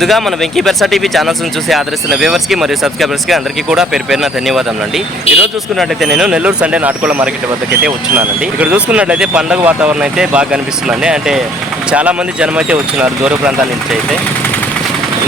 ముందుగా మన Venky బెర్సా TV channels చూసి ఆదరిస్తున్న వ్యూవర్స్కి మరియు సబ్స్క్రైబర్స్కి అందరికీ కూడా పేరున ధన్యవాదాలు అండి. ఈరోజు చూసుకున్నట్లయితే నేను నెల్లూరు సండే నాటుకోళ్ల మార్కెట్ వద్దకు అయితే వచ్చినానండి. ఇక్కడ చూసుకున్నట్లయితే పండుగ వాతావరణం అయితే బాగా కనిపిస్తుందండి. అంటే చాలామంది జనం అయితే వచ్చినారు దూర ప్రాంతాల నుంచి. అయితే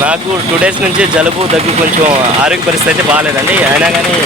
నాకు 2 డేస్ నుంచి జలుబు దగ్గు కొంచెం ఆరోగ్య పరిస్థితి అయితే బాగాలేదండి. అయినా కానీ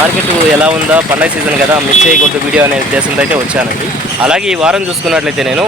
మార్కెట్ ఎలా ఉందో పండగ సీజన్ కదా మిస్ చేయకూడదు వీడియో అనే ఉద్దేశంతో అయితే వచ్చానండి. అలాగే ఈ వారం చూసుకున్నట్లయితే నేను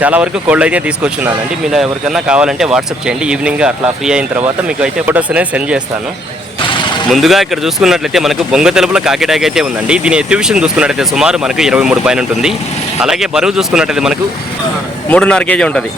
చాలా వరకు కోళ్ళు అయితే తీసుకొచ్చున్నానండి. మీరు ఎవరికైనా కావాలంటే వాట్సాప్ చేయండి. ఈవినింగ్ అట్లా ఫ్రీ అయిన తర్వాత మీకు అయితే ఫొటోస్ అనేది సెండ్ చేస్తాను. ముందుగా ఇక్కడ చూసుకున్నట్లయితే మనకు బొంగ తెలుపుల కాకిడాగ్ అయితే ఉందండి. దీని ఎత్తు విషయం చూసుకున్నట్లయితే సుమారు మనకు 23 పైన ఉంటుంది. అలాగే బరువు చూసుకున్నట్లయితే మనకు 3.5 కేజీ ఉంటుంది.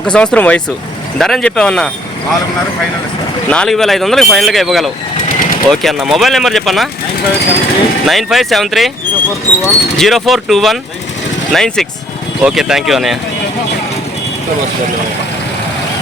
1 సంవత్సరం వయసు. ధర అని చెప్పావన్నా 4,500 ఫైనల్గా ఇవ్వగలవు. ఓకే అన్న. మొబైల్ నెంబర్ చెప్పన్నా 9573042196. ఓకే, థ్యాంక్ యూ అన్నయ్య.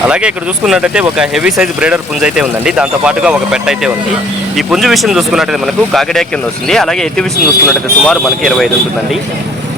అలాగే ఇక్కడ చూసుకున్నట్టయితే ఒక హెవీ సైజ్ బ్రీడర్ పుంజు అయితే ఉందండి. దాంతోపాటుగా ఒక పెట్ అయితే ఉంది. ఈ పుంజు విషయం చూసుకున్నట్టయితే మనకు కాకిడాగ్ కింద వస్తుంది. అలాగే ఎత్తి విషయం చూసుకున్నట్టయితే సుమారు మనకి 25 ఉంటుందండి.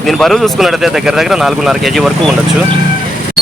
దీని బరువు చూసుకున్నట్టయితే దగ్గర 4.5 కేజీ వరకు ఉండొచ్చు.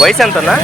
వయసు ఎంతన్నా?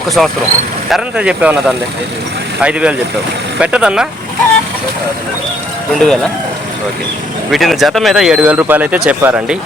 1 సంవత్సరం. కరెంట్ చెప్పావన్నా దాన్ని 5,000 చెప్పావు. పెట్టదన్నా 2,000. ఓకే, వీటిని జత మీద 7,000 రూపాయలు అయితే చెప్పారండి.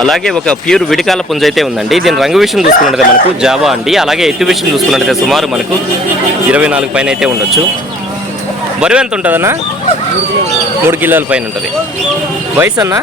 అలాగే ఒక ప్యూర్ విడికాల పుంజ అయితే ఉందండి. దీని రంగు విషయం చూసుకున్నట్లయితే మనకు జావా అండి. అలాగే ఎత్తు విషయం చూసుకున్నట్లయితే సుమారు మనకు 24 పైన అయితే ఉండొచ్చు. బరువు ఎంత ఉంటుందన్నా? 3 కిలోల పైన ఉంటుంది. వయసు అన్నా?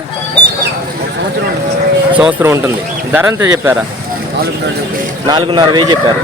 సంవత్సరం ఉంటుంది. ధర ఎంత చెప్పారా? 4,500 చెప్పారు.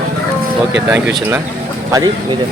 ఓకే, థ్యాంక్ యూ చిన్న. అది మీదే.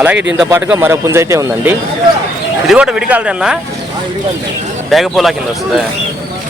అలాగే దీంతో పాటుగా మరో పుంజ అయితే ఉందండి. ఇది కూడా విడికాలది అన్నా? డేగపోలా కింద వస్తుంది.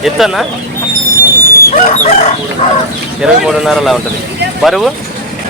ఎత్తు అన్నా? 23.5 అలా ఉంటుంది. బరువు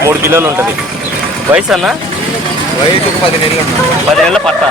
3 కిలోలు ఉంటుంది. వయసు అన్నా? 10 నెలల పట్ట.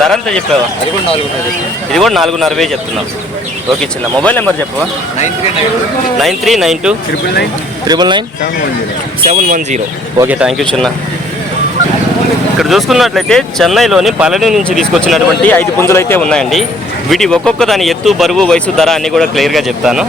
ధర అంతా చెప్పావా? ఇది కూడా 4,500 చెప్తున్నావు. ఓకే చిన్న. మొబైల్ నెంబర్ చెప్పవా? 93929999 ఓకే, థ్యాంక్ యూ చిన్న. ఇక్కడ చూసుకున్నట్లయితే చెన్నైలోని పళని నుంచి తీసుకొచ్చినటువంటి 5 పుంజులు అయితే ఉన్నాయండి. వీటి ఒక్కొక్క దాని ఎత్తు, బరువు, వయసు, ధర అన్నీ కూడా క్లియర్గా చెప్తాను.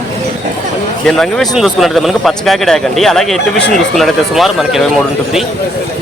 దీని రంగు విషయం చూసుకున్నట్టయితే మనకు పచ్చకాకిడాగ్ అండి. అలాగే ఎత్తు విషయం చూసుకున్నట్టయితే సుమారు మనకి 23 ఉంటుంది.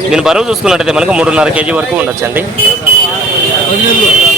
దీని బరువు చూసుకున్నట్టయితే మనకు 3.5 కేజీ వరకు ఉండొచ్చండి.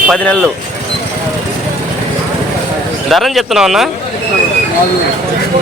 10 నెలలు. ధర అని చెప్తున్నావు అన్నా?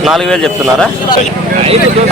4,000 చెప్తున్నారా?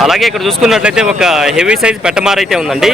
అలాగే ఇక్కడ చూసుకున్నట్లయితే ఒక హెవీ సైజ్ పెట్టమార్ అయితే ఉందండి.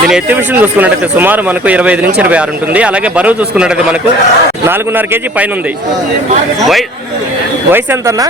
దీని ఎత్తు విషయం చూసుకున్నట్టయితే సుమారు మనకు 25 నుంచి 26 ఉంటుంది. అలాగే బరువు చూసుకున్నట్టయితే మనకు 4.5 కేజీ పైన ఉంది. వయసు ఎంత అన్నా?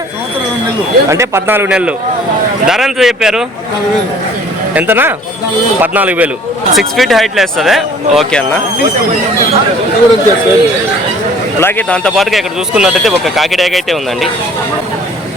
అంటే 14 నెలలు. ధర ఎంత చెప్పారు? ఎంతనా? 14,000. 6 ఫీట్ హైట్ లేస్తుందా? ఓకే అన్న. అలాగే దాంతోపాటుగా ఇక్కడ చూసుకున్నట్టయితే ఒక కాకిడాగ్ అయితే ఉందండి.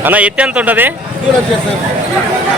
అన్న ఎత్తు ఎంత ఉంటుంది?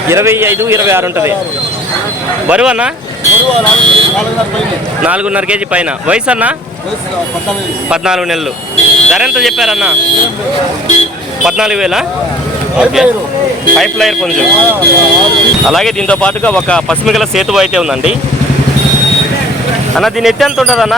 25, 26 ఉంటుంది. బరువు అన్న? 4.5 కేజీ పైన. వయసు అన్న? 14 నెలలు. ధర ఎంత చెప్పారన్న? 14,000. ఓకే, హై ఫ్లైర్ కొంచెం. అలాగే దీంతో పాటుగా ఒక పసిమిగల సేతువ అయితే ఉందండి. అన్న దీని ఎత్తు ఎంత ఉంటుంది అన్న?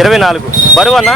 24. బరువు అన్న?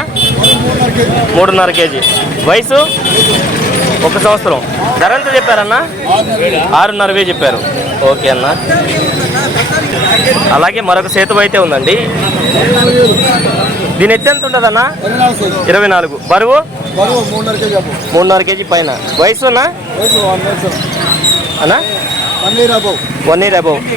3.5 కేజీ. వయసు 1 సంవత్సరం. ధర ఎంత చెప్పారన్న? 6,500 చెప్పారు. ఓకే అన్న. అలాగే మరొక సేతువ అయితే ఉందండి. దీని ఎత్తు ఎంత ఉంటుంది అన్న? 24. బరువు 3.5 కేజీ పైన. వయసు అన్న? అన్న 1 ఇయర్ అబౌవ్.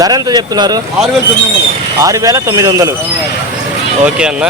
ధర ఎంత చెప్తున్నారు? 6,900. ఓకే అన్న.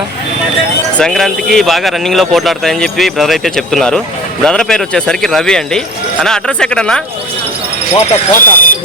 సంక్రాంతికి బాగా రన్నింగ్లో పోట్లాడతాయని చెప్పి బ్రదర్ అయితే చెప్తున్నారు. బ్రదర్ పేరు వచ్చేసరికి రవి అండి. అన్న అడ్రస్ ఎక్కడన్నా?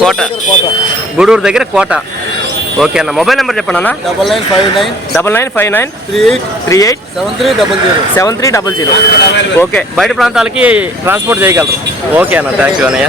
కోట, గూడూరు దగ్గర కోట. ఓకే అన్న. మొబైల్ నెంబర్ చెప్పండి అన్న. 9959387300. ఓకే, బయట ప్రాంతాలకి ట్రాన్స్పోర్ట్ చేయగలరు. ఓకే అన్న, థ్యాంక్ యూ అన్నయ్య.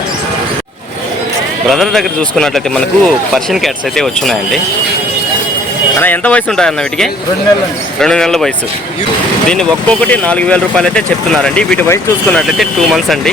బ్రదర్ దగ్గర చూసుకున్నట్లయితే మనకు పర్షియన్ క్యాట్స్ అయితే వచ్చున్నాయండి. అన్న ఎంత వయసు ఉంటాయన్న వీటికి? 2 నెలల వయసు. దీన్ని ఒక్కొక్కటి 4,000 రూపాయలు అయితే చెప్తున్నారండి. వీటి వయసు చూసుకున్నట్లయితే 2 మంత్స్ అండి.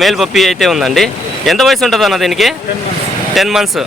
మేల్ పప్పి అయితే ఉందండి. ఎంత వయసు ఉంటుంది అన్న దీనికి? 10 మంత్స్.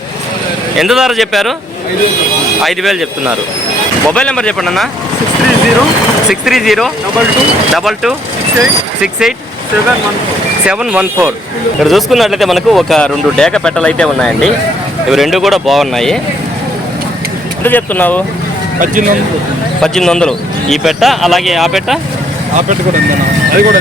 ఎంత ధర చెప్పారు? 5,000 చెప్తున్నారు. మొబైల్ నెంబర్ చెప్పండి అన్న. 630 22 22 68 714. ఇక్కడ చూసుకున్నట్లయితే మనకు ఒక 2 డేక పెట్టలు అయితే ఉన్నాయండి. ఇవి 2 కూడా బాగున్నాయి. ఎంత చెప్తున్నావు? 1800. ఈ పెట్ట అలాగే ఆ పెట్ట కూడా అది కూడా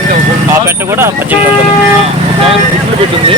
ఆ పెట్ట కూడా 1800. పెట్టింది.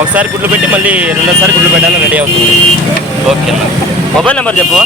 ఒకసారి గుడ్లు పెట్టి మళ్ళీ రెండోసారి గుడ్లు పెట్టాలని రెడీ అవుతుంది. ఓకే అన్న. మొబైల్ నెంబర్ చెప్పు.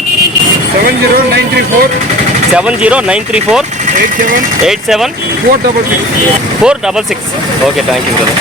70934 87 466. Okay, thank you brother.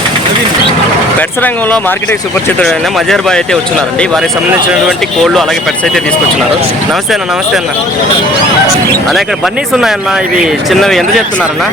Pets రంగంలో మార్కెటింగ్ సుపరిచితుడైన మజర్ బాయ్ అయితే వచ్చున్నారండి. వారికి సంబంధించినటువంటి కోళ్ళు అలాగే పెట్స్ అయితే తీసుకొచ్చున్నారు. నమస్తే అన్న. నమస్తే అన్న. అన్న ఇక్కడ బన్నీస్ ఉన్నాయన్న. ఇవి చిన్నవి ఎంత చెప్తున్నారన్న?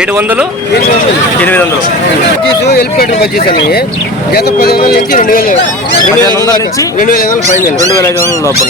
700 800. గత 1500 నుంచి 2500 లోపు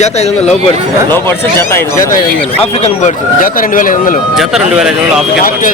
జత 500 లవ్ బర్డ్స్. లవ్ బర్డ్స్ జత 500. ఆఫ్రికన్ బర్డ్స్ జత 2500. జత 2500 ఆఫ్రికన్ బర్డ్స్.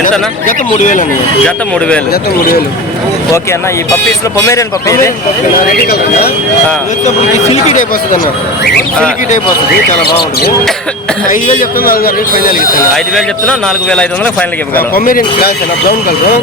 ఎంత అన్న? జత 3000 అండి. జత 3000. జత 3000. ఓకే అన్న. ఈ పప్పీస్ లో పొమేరియన్ పప్పీ ఇది రెడ్ కలర్ సిల్కీ టైప్ వస్తుంది అన్న. సిల్కీ టైప్ వస్తుంది, చాలా బాగుంటుంది. 5000 చెప్తాను, 4000 ఫైనల్ ఇస్తాను. 5000 చెప్తున్నా, 4500 ఫైనల్ ఇవ్వగలరు. పొమేరియన్ క్రాస్ అన్న, బ్రౌన్ కలర్.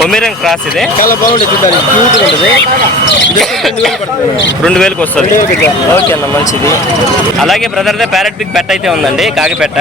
పొమేరియన్ క్రాస్ ఇది చాలా బాగుంటుంది, చూడడానికి క్యూట్ గా ఉంటుంది. 2000కి వస్తుంది. ఓకే అన్న, మంచిది. అలాగే బ్రదర్దే ప్యారెట్ బిగ్ పెట్ట అయితే ఉందండి, కాకి పెట్ట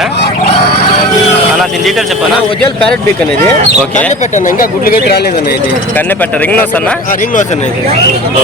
అన్న. దీని డీటెయిల్ చెప్పాను. ఒరిజినల్ ప్యారెట్ బిగ్ అనేది. ఓకే, పెట్టాను, ఇంకా గుడ్లు అయితే రాలేదన్న. ఇది కన్నె పెట్ట రింగ్ నోస్ అన్న. రింగ్ నోస్ అన్న ఇది.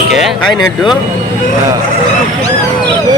ఓకే, ఆయన హెడ్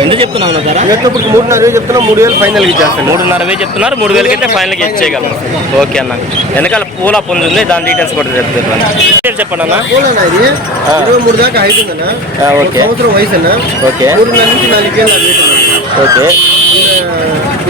ఎంత చెప్తున్నావు ధర? ఇప్పుడు 3,500 చెప్తున్నా, 3000 ఫైనల్ ఇచ్చేస్తాను. 3,500 చెప్తున్నారు, 3000కి అయితే ఫైనల్గా ఇచ్చేయగలరు. ఓకే అన్న. వెనకాల పూల పుంజు ఉంది, దాని డీటెయిల్స్ కూడా చెప్తాను. డీటెయిల్స్ చెప్పండి అన్న. ఇది 23 దాకా హైట్ ఉందన్న. ఓకే, సంవత్సరం వయసు అన్న. ఓకే, 3,500 నుంచి 4,000 వెయిట్. ఓకే.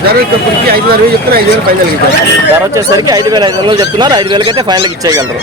ధర వచ్చేప్పటికి 5,500 చెప్తున్నా, 5,000 ఫైనల్ ఇచ్చేస్తాను. ధర వచ్చేసరికి 5,500 చెప్తున్నారు, 5,000కి అయితే ఫైనల్కి ఇచ్చేయగలరు.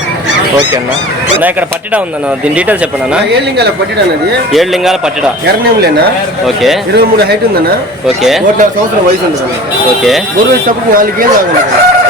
ఓకే అన్న. నా ఇక్కడ పట్టిడా ఉందన్న, దీని డీటెయిల్స్ చెప్పండి అన్న. 7 లింగాల పట్టిడా అన్నది. 7 లింగాల పట్టిడా. ఎర్రనేములేనా. ఓకే, 23 హైట్ ఉందన్న. ఓకే, 4 సంవత్సరం వయసు ఉంటుంది. ఓకే, బోర్ వేసేటప్పుడు 4,000 ఆగుంది.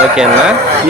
ఓకే అన్న.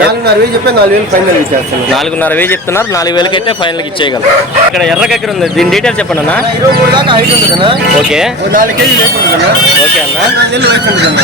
4,500 చెప్పి 4,000 ఫైనల్ ఇచ్చేస్తాను. 4,500 చెప్తున్నారు, 4,000కి అయితే ఫైనల్కి ఇచ్చేయగలరు. ఇక్కడ ఎర్ర కక్కర ఉంది, దీని డీటెయిల్స్ చెప్పండి అన్న. 23 దాకా హైట్ ఉంటుందన్న. ఓకే, 4 కేజీలు వెయిట్ ఉంటుందన్న. ఓకే అన్న. 14 నెలల వయసు ఉంటుందన్న.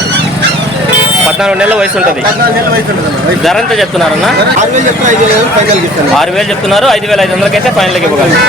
14 నెలల వయసు ఉంటుంది. 14 నెలల వయసు ఉంటుందన్న. ధర ఎంత చెప్తున్నారన్న? 6,000 చెప్తే 5,000 ఫైనల్ ఇస్తాను. 6,000 చెప్తున్నారు, 5,500కి అయితే ఫైనల్కి ఇవ్వగలరు.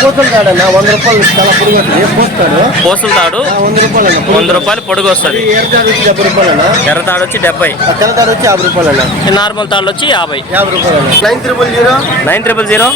పోతులు తాడన్న 100 రూపాయలు చాలా పొడుగు వస్తుంది. పోస్తాడు పోసులు తాడు 100 రూపాయలు అన్న. 100 రూపాయలు పొడుగు వస్తుంది. ఎర్రతాడు వచ్చి 70 రూపాయలు అన్న. ఎర్ర తాడు వచ్చి 70. తెల్లతాడు వచ్చి 50 రూపాయలు అన్న. నార్మల్ తాళ్ళు వచ్చి 50. 50 రూపాయలు అన్న. 900 900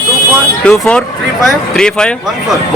24 35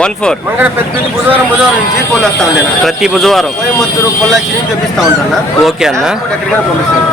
14. మంగళ పెద్ద బుధవారం నుంచి కోళ్ళు వస్తా ఉండే. ప్రతి బుధవారం కోయమత్తూరు పొల్లాచి నుంచి తెప్పిస్తా ఉంటాను. ఓకే అన్న. ఎక్కడికైనా పంపిస్తాను.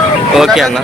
ఓకే అన్న.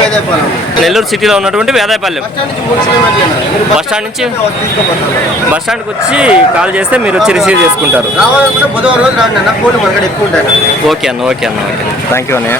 వేదాయపాలెం, నెల్లూరు సిటీలో ఉన్నటువంటి వేదాయపాలెం బస్ స్టాండ్ నుంచి 3 కిలోమీటర్లు. బస్ స్టాండ్ నుంచి తీసుకుపోతాను. బస్ స్టాండ్కి వచ్చి కాల్ చేస్తే మీరు వచ్చి రిసీవ్ చేసుకుంటారు. రావాలనుకుంటే బుధవారం రోజు రాండి అన్న. కోళ్ళు మనకడ ఎక్కువ ఉంటాయి. ఓకే అన్న. ఓకే అన్న. ఓకే, థ్యాంక్ యూ అన్నయ్య.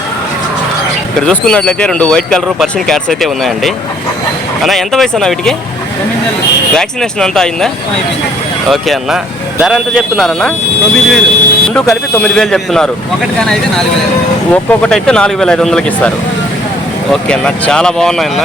ఇక్కడ చూసుకున్నట్లయితే 2 వైట్ కలర్ పర్షియన్ క్యాట్స్ అయితే ఉన్నాయండి. అన్న ఎంత వయసు అన్న వీటికి? వ్యాక్సినేషన్ అంతా అయిందా? ఓకే అన్న. ధర ఎంత చెప్తున్నారన్న? 9,000. 2 కలిపి 9,000 చెప్తున్నారు. ఒక్కొక్కటి అయితే 4,500కి ఇస్తారు. ఓకే అన్న, చాలా బాగున్నాయన్న.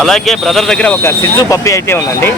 అలాగే బ్రదర్ దగ్గర ఒక సిజ్జు పప్పి అయితే ఉందండి.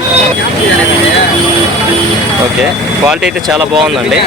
ఓకే, క్వాలిటీ అయితే చాలా బాగుందండి.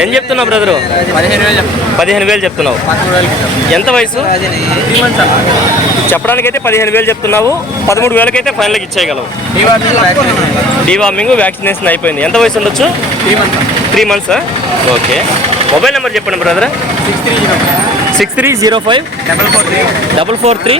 ఏం చెప్తున్నావు బ్రదరు? 15,000 చెప్తున్నావు. ఎంత వయసు? చెప్పడానికి అయితే 15,000 చెప్తున్నావు, 13,000కి అయితే ఫైనల్కి ఇచ్చేయగలవు. డీవార్మింగ్ వ్యాక్సినేషన్ అయిపోయింది. ఎంత వయసు ఉండొచ్చు? 3 months. ఓకే, మొబైల్ నెంబర్ చెప్పండి brother. 6305 443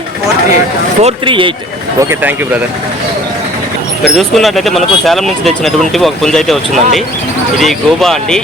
438. Okay, thank you brother. ఇక్కడ చూసుకున్నట్లయితే మనకు సేలం నుంచి తెచ్చినటువంటి ఒక పుంజ అయితే వచ్చిందండి. ఇది గోబా అండి.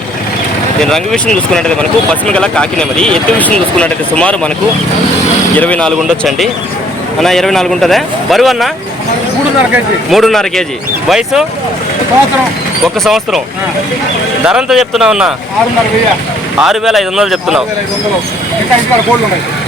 దీని రంగు విషయం చూసుకున్నట్టయితే మనకు పశ్చిమ గల కాకినెమలి. ఎత్తు విషయం చూసుకున్నట్టయితే సుమారు మనకు 24 ఉండొచ్చండి అన్న. 24 ఉంటుందా? బరువు అన్న? 3.5 కేజీ. వయసు? 1 సంవత్సరం. ధర ఎంత చెప్తున్నావు అన్న? 6,500 చెప్తున్నావు.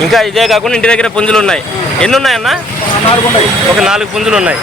ఇంకా ఇదే కాకుండా ఇంటి దగ్గర పుంజులు ఉన్నాయి. ఎన్ని ఉన్నాయన్న? ఒక 4 పుంజులు ఉన్నాయి.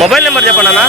మొబైల్ నెంబర్ చెప్పండి అన్న.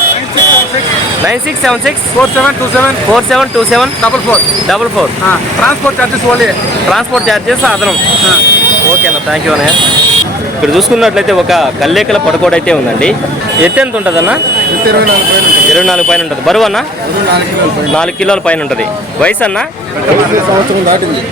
9676 4727 44. ట్రాన్స్పోర్ట్ ఛార్జెస్ అదనం. ఓకే అన్న, థ్యాంక్ యూ అన్నయ్య. ఇక్కడ చూసుకున్నట్లయితే ఒక కల్లేకల పడకోడ అయితే ఉందండి. ఎత్తు ఎంత ఉంటుంది అన్న? 24 పైన ఉంటుంది. బరువు అన్న 4 కిలోల పైన ఉంటుంది. వయసు అన్న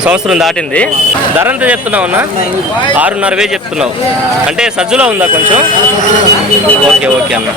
సంవత్సరం దాటింది. ధర ఎంత చెప్తున్నావు అన్న? 6,500 చెప్తున్నావు. అంటే సజ్జులో ఉందా కొంచెం? ఓకే ఓకే అన్న.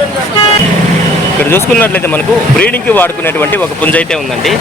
ఇక్కడ చూసుకున్నట్లయితే మనకు బ్రీడింగ్కి వాడుకునేటువంటి ఒక పుంజ అయితే ఉందండి.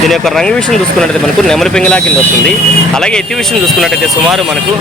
దీని యొక్క రంగు విషయం చూసుకున్నట్లయితే మనకు నెమలి పింగళా కింద వస్తుంది. అలాగే ఎత్తి విషయం చూసుకున్నట్లయితే సుమారు మనకు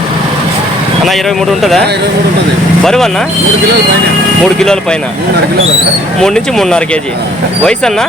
అన్న 23 ఉంటుందా? బరువు అన్న 3 కిలోల పైన, 3 నుంచి 3.5 కేజీ. వయసు అన్న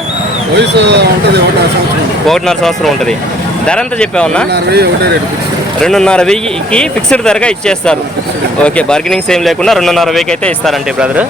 1.5 సంవత్సరం ఉంటుంది. ధర ఎంత చెప్పావన్నా? 2,500కి ఫిక్స్డ్ ధరగా ఇచ్చేస్తారు. ఓకే, బార్గెనింగ్స్ ఏం లేకుండా 2,500కి అయితే ఇస్తారంటే బ్రదర్.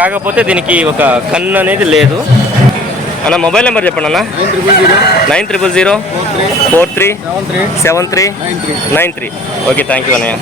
కాకపోతే దీనికి ఒక కన్ను అనేది లేదు అన్న. మొబైల్ నెంబర్ చెప్పండి అన్న. 9000437393. ఓకే, థ్యాంక్ యూ అన్నయ్య.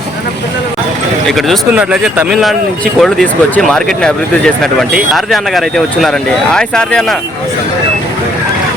ఇక్కడ చూసుకున్నట్లయితే తమిళనాడు నుంచి కోళ్ళు తీసుకొచ్చి మార్కెట్ని అభివృద్ధి చేసినటువంటి సారథి అన్న గారు అయితే వచ్చున్నారండి. హాయ్ సారథి అన్న.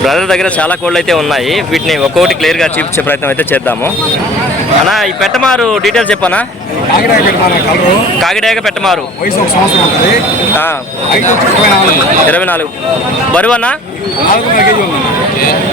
బ్రదర్ దగ్గర చాలా కోళ్ళు అయితే ఉన్నాయి. వీటిని ఒక్కొక్కటి క్లియర్గా చూపించే ప్రయత్నం అయితే చేద్దాము అన్న. ఈ పెట్టమారు డీటెయిల్స్ చెప్పనా? కాకిడాక పెట్టమారు, 24. బరువు అన్న?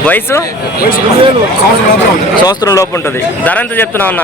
వయసు సంవత్సరం లోపు ఉంటుంది. ధర ఎంత చెప్తున్నావు అన్న?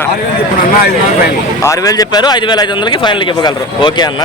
6,000 చెప్పారు. 5,500కి ఫైనల్కి ఇవ్వగలరు. ఓకే అన్న.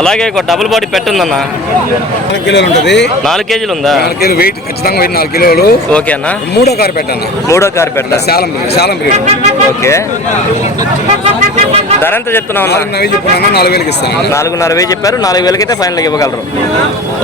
అలాగే ఒక డబుల్ బాడీ పెట్టుందన్న. 4 కిలోలు ఉంటుంది. 4 కేజీలు ఉందా? 4 కిలోలు వెయిట్, ఖచ్చితంగా వెయిట్ 4 కిలోలు. ఓకే అన్న. 3వ కారు పెట్టన్న. 3వ కారు పెట్ట శాలం బ్రీడ్. ఓకే, ధర ఎంత చెప్తున్నావు అన్న? 4,500 ఇస్తాను. 4,500 చెప్పారు. 4,000కి అయితే ఫైనల్కి ఇవ్వగలరు.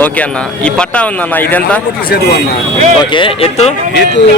ఓకే అన్న. ఈ పట్టా ఉందన్న, ఇదెంత? ఓకే, ఎత్తు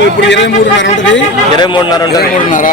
ఇప్పుడు 23.5 ఉంటుంది. 23.5 ఉంటుంది. 23.5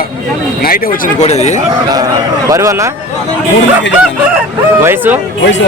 నైటే వచ్చింది కోడేది. బరువు అన్న? 3 కేజీలు. వయసు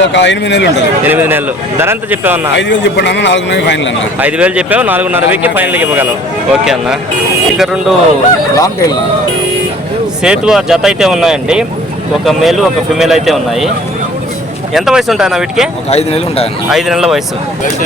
ఒక 8 నెలలు ఉంటుంది. 8 నెలలు. ధర ఎంత చెప్పావు అన్న? 5,000 చెప్పండి అన్న. 4,500 ఫైనల్ అన్న. 5,000 చెప్పావు. 4,500కి ఫైనల్కి ఇవ్వగలవు. ఓకే అన్న. ఇక్కడ 2 లాంగ్ టైల్ సేతువ జత అయితే ఉన్నాయండి. ఒక మేలు ఒక ఫిమేల్ అయితే ఉన్నాయి. ఎంత వయసు ఉంటాయన్న వీటికి? ఒక 5 నెలలు ఉంటాయన్న. 5 నెలల వయసు.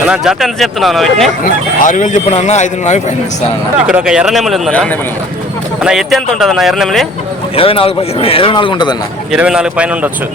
అన్న జత ఎంత చెప్తున్నావు అన్న వీటిని? 6,000 చెప్పిన అన్న. 5,500 ఫైనల్ ఇస్తాను. ఇక్కడ ఒక ఎర్ర నెమలి ఉందన్న. అన్న ఎత్తి ఎంత ఉంటుంది అన్న ఎర్ర నెమలి? 24 ఉంటుంది అన్న. 24 పైన ఉండొచ్చు.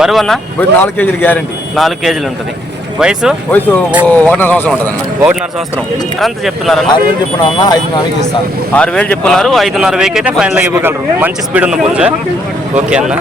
బరువు అన్న? 4 కేజీలు గ్యారంటీ. 4 కేజీలు ఉంటుంది. వయసు 1.5 సంవత్సరం ఉంటుంది అన్న. 1.5 సంవత్సరం. ఎంత చెప్తున్నారన్న? 6,000 చెప్పిన అన్న. 5,500 ఇస్తాను. 6,000 చెప్తున్నారు. 5,500 అయితే ఫైనల్గా ఇవ్వగలరు. మంచి స్పీడ్ ఉన్న పుంజ. ఓకే అన్న.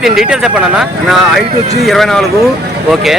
దీని డీటెయిల్స్ చెప్పండి అన్న. నా హైట్ వచ్చి 24. ఓకే,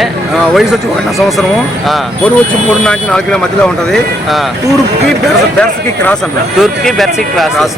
వయసు వచ్చి 1.5 సంవత్సరం. బరువు వచ్చి 3 నుంచి 4 కిలో మధ్యలో ఉంటుంది. తూర్పుకి బెర్స్కి క్రాస్ అన్న. తూర్పుకి బెర్స్కి క్రాస్.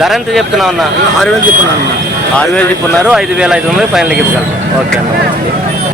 ధర ఎంత చెప్తున్నావు అన్న? 6,000 చెప్తున్నాను అన్న. 6,000 చెప్తున్నారు. 5,500 ఫైనల్కి ఇవ్వగలరు. ఓకే అన్న.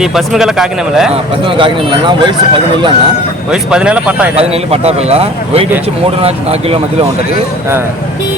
ఈ పశ్చిమ గల కాకినేమలే? పశ్చిమ కాకినేమల అన్న. వయసు 10 నెలలు అన్న. వయసు 10 నెలల పట్టా? 10 నెలలు పట్టా పిల్ల. వెయిట్ వచ్చి 3 నుంచి 4 కిలో మధ్యలో ఉంటుంది.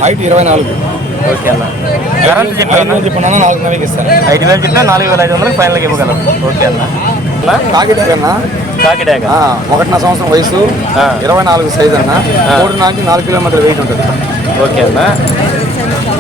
హైట్ 24. ఓకే అన్న. ధర ఎంత చెప్పాను? 4,500 ఇస్తాను. 5,000 చెప్పినా 4,500 ఫైనల్కి ఇవ్వగలరు. ఓకే అన్న. కాకిడాక అన్న. కాకిడాక 1.5 సంవత్సరం వయసు. 24 సైజ్ అన్న. 3 నుంచి 4 కిలోమీటర్ వెయిట్ ఉంటుంది. ఓకే అన్న.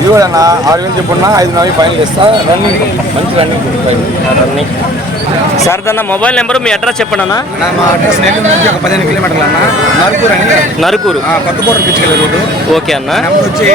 ఇది కూడా అన్న 6,000 చెప్పున్నా. 5,000 ఫైనల్ ఇస్తా. రన్నింగ్ మంచి రన్నింగ్. సార్ దన్న మొబైల్ నెంబరు మీ అడ్రస్ చెప్పండి అన్న. మా అడ్రస్ నెల్లూరు నుంచి ఒక 15 కిలోమీటర్లు అన్న. నరుకూరు అని. నరుకూరు కొత్త బోర్డర్ తీసుకెళ్ళే రోడ్డు. ఓకే అన్న. నెంబర్ వచ్చి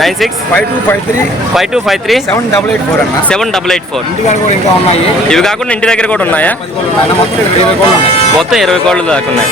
965253 7884 అన్న. 7884. ఇంటికాడ కూడా ఇంకా ఉన్నాయి. ఇవి కాకుండా ఇంటి దగ్గర కూడా ఉన్నాయా? మొత్తం 20 కోళ్ళు దాకా ఉన్నాయి.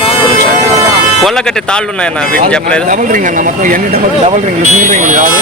కోళ్ళ కట్టి తాళ్ళు ఉన్నాయన్న. వీటిని చెప్పలేదు. డబుల్ రింగ్ అన్న. మొత్తం ఎన్ని డబుల్ రింగ్, సింగిల్ రింగ్ కాదు.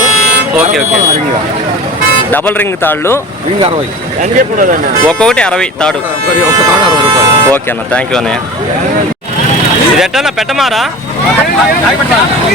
Okay okay. డబుల్ రింగ్ తాళ్ళు. రింగ్ 60. ఒక్కొక్కటి 60 తాడు. ఓకే అన్న. థ్యాంక్ యూ అన్నయ్య. ఇది ఎట్టన్నా పెట్టమారా?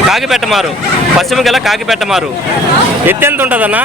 కాకి పెట్టమారు. పశ్చిమ గల కాకి పెట్టమారు. ఎత్తు ఎంత ఉంటుందన్నా?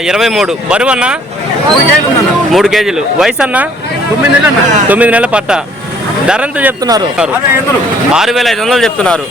23. బరువు అన్న? 3 కేజీలు. వయసు అన్న? 9 నెలల పట్ట. ధర ఎంత చెప్తున్నారు? 6,500 చెప్తున్నారు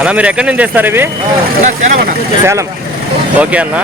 అన్న. మీరు ఎక్కడి నుంచి తెస్తారు ఇవి? సేలం. ఓకే అన్న.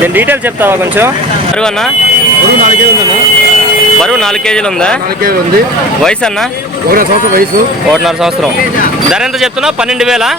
దీని డీటెయిల్స్ చెప్తావా కొంచెం? బరువు అన్న? బరువు 4 కేజీలు ఉందా? 4 కేజీలు ఉంది. వయసు అన్న? 1.5 సంవత్సరం వయసు. 1.5 సంవత్సరం. ధర ఎంత చెప్తున్నావు? 12,000.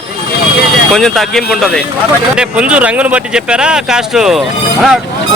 కొంచెం తగ్గింపు ఉంటుంది. అంటే పుంజు రంగును బట్టి చెప్పారా? కాస్ట్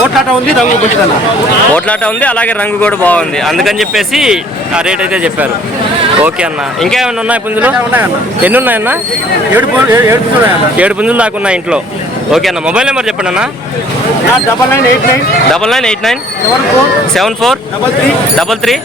ఓట్లాట ఉంది, రంగు కొట్టిదన్న. ఓట్లాట ఉంది, అలాగే రంగు కూడా బాగుంది. అందుకని చెప్పేసి ఆ రేట్ అయితే చెప్పారు. ఓకే అన్న, ఇంకా ఏమైనా ఉన్నాయి పుంజులు? ఉన్నాయన్న, ఎన్ని ఉన్నాయన్న? 7 ఉన్నాయన్న. 7 పుంజులు దాకా ఉన్నాయి ఇంట్లో. ఓకే అన్న, మొబైల్ నెంబర్ చెప్పండి అన్న. 9989 74 33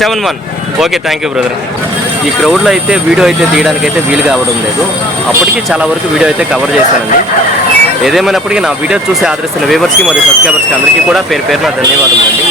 71. Okay, thank you brother. ఈ క్రౌడ్లో అయితే వీడియో అయితే తీయడానికి అయితే వీలు కావడం లేదు. అప్పటికి చాలా వరకు వీడియో అయితే కవర్ చేశానండి. ఏదేమైనప్పటికీ నా వీడియో చూసి ఆదరిస్తున్న వ్యూవర్స్కి మరియు సబ్స్క్రైబర్స్కి అందరికీ కూడా పేరు పేరున ధన్యవాదములండి.